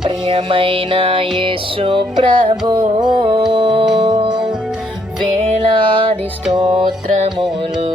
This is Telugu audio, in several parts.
ప్రియమైన యేసు ప్రభు, వేలాది స్తోత్రములు.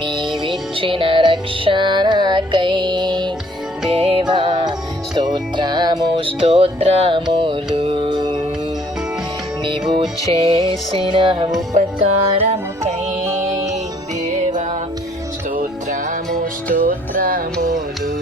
నీవిచ్చిన రక్షణకై దేవా స్తోత్రము స్తోత్రములు. నీవు చేసిన ఉపకారముకై దేవా స్తోత్రము స్తోత్రములు.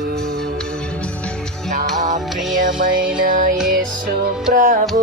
నా ప్రియమైన యేసు ప్రభు,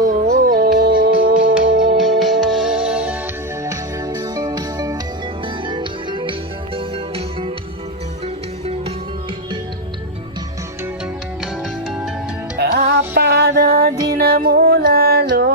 ఆపద దినములలో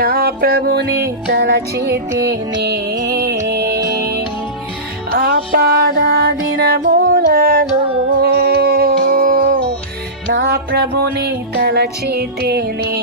నా ప్రభుని తలచితిని. ఆపద దినములలో నా ప్రభుని తలచితిని.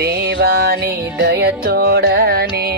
దేవాని దయతోడనే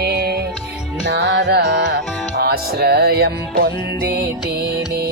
నారా ఆశ్రయం పొందితిని.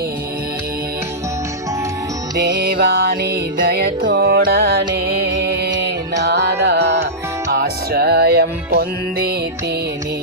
దేవాని దయతోడనే నారా ఆశ్రయం పొందితిని.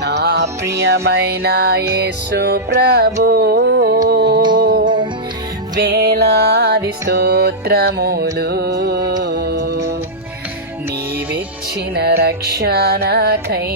నా ప్రియమైన యేసు ప్రభు, వేలాది స్తోత్రములు. నీవిచ్చిన రక్షణకై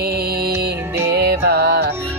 దేవా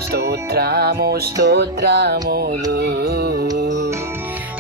స్తోత్రము స్తోత్రములు.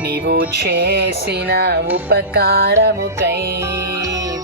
నీవు చేసిన ఉపకారముకై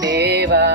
దేవా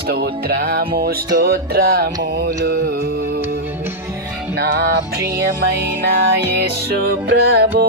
స్తోత్రము స్తోత్రములు. నా ప్రియమైన యేసు ప్రభు,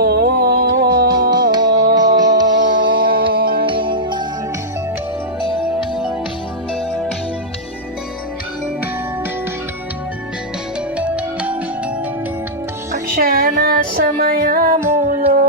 క్షణ సమయములో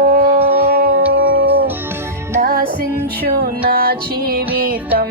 నాశించు నా జీవితం.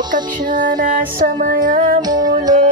ఒక క్షణ సమయములో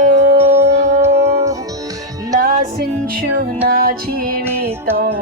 నాశించు నా జీవితం.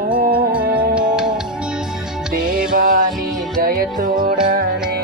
దేవాని దయతోడనే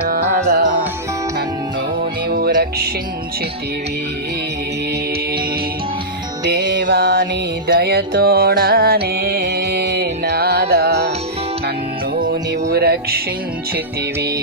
నాదా నన్ను నీవు రక్షించితివి. దేవాని దయతోడనే నాదా నన్ను నీవు రక్షించితివి.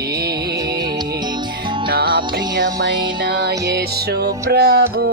నా ప్రియమైన యేసు ప్రభు,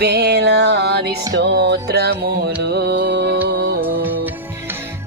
వేలాది స్తోత్రములు.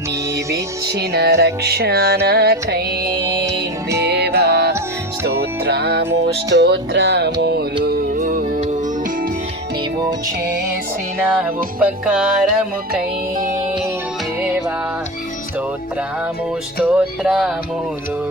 నీవిచ్చిన రక్షణకై దేవా స్తోత్రము స్తోత్రములు. నీవు చేసిన ఉపకారముకై దేవా స్తోత్రము స్తోత్రములు.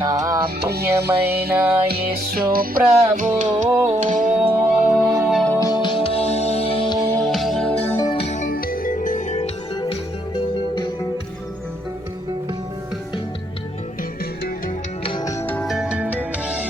నా ప్రియమైన యేసు ప్రభు,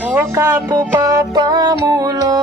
లోకపు పాపములో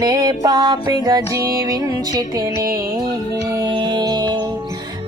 నే పాపిగా జీవించితిని.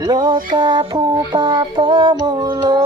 లోకపు పాపములో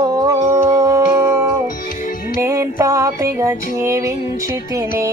నేను పాపిగా జీవించితిని.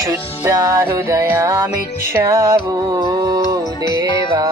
శుద్ధ హృదయమిచ్చావు దేవా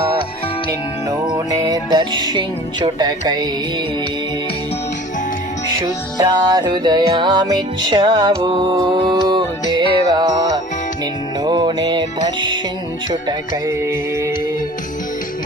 నిన్ను నే దర్శించుటకై. శుద్ధ హృదయమిచ్చావు దేవా నిన్ను నే దర్శించుటకై.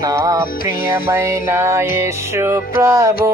నా ప్రియమైన యేసు ప్రభు,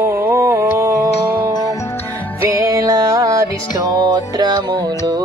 వేలాది స్తోత్రములు.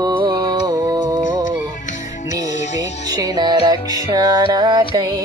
నీవిచ్చిన రక్షణకై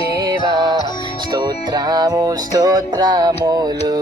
దేవా స్తోత్రము స్తోత్రములు.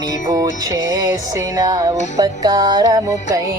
నీవు చేసిన ఉపకారముకై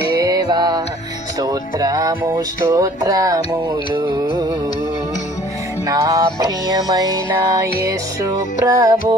దేవా స్తోత్రము స్తోత్రములు. నా ప్రియమైన యేసు ప్రభు,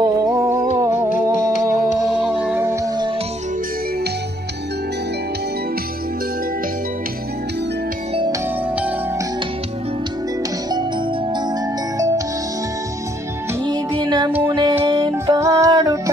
దినము నేను పాడుట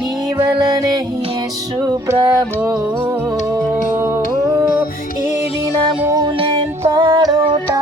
నీ వలనే యేసు ప్రభు. ఈ దినము నేను పాడుట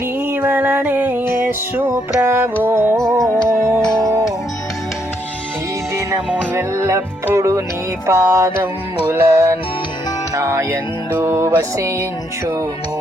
నీ వలనే యేసు ప్రభు. ఈ దినము ఎల్లప్పుడు నీ పాదముల నా యందు వసించుము.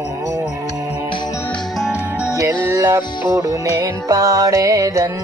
ఎల్లప్పుడు నేను పాడేదన్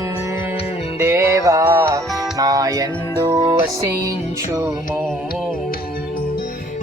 దేవా నా యందు వసించుము.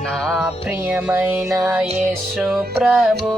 నా ప్రియమైన యేసు ప్రభు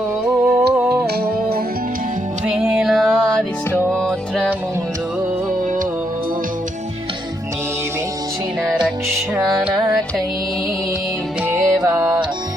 వేలాది స్తోత్రములు. నీవిచ్చిన రక్షణకై దేవా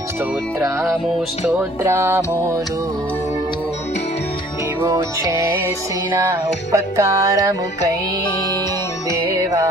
స్తోత్రము స్తోత్రములు. నీవు చేసిన ఉపకారముకై దేవా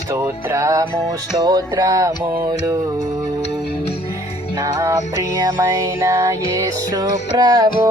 స్తోత్రము స్తోత్రములు. నా ప్రియమైన యేసు ప్రభు.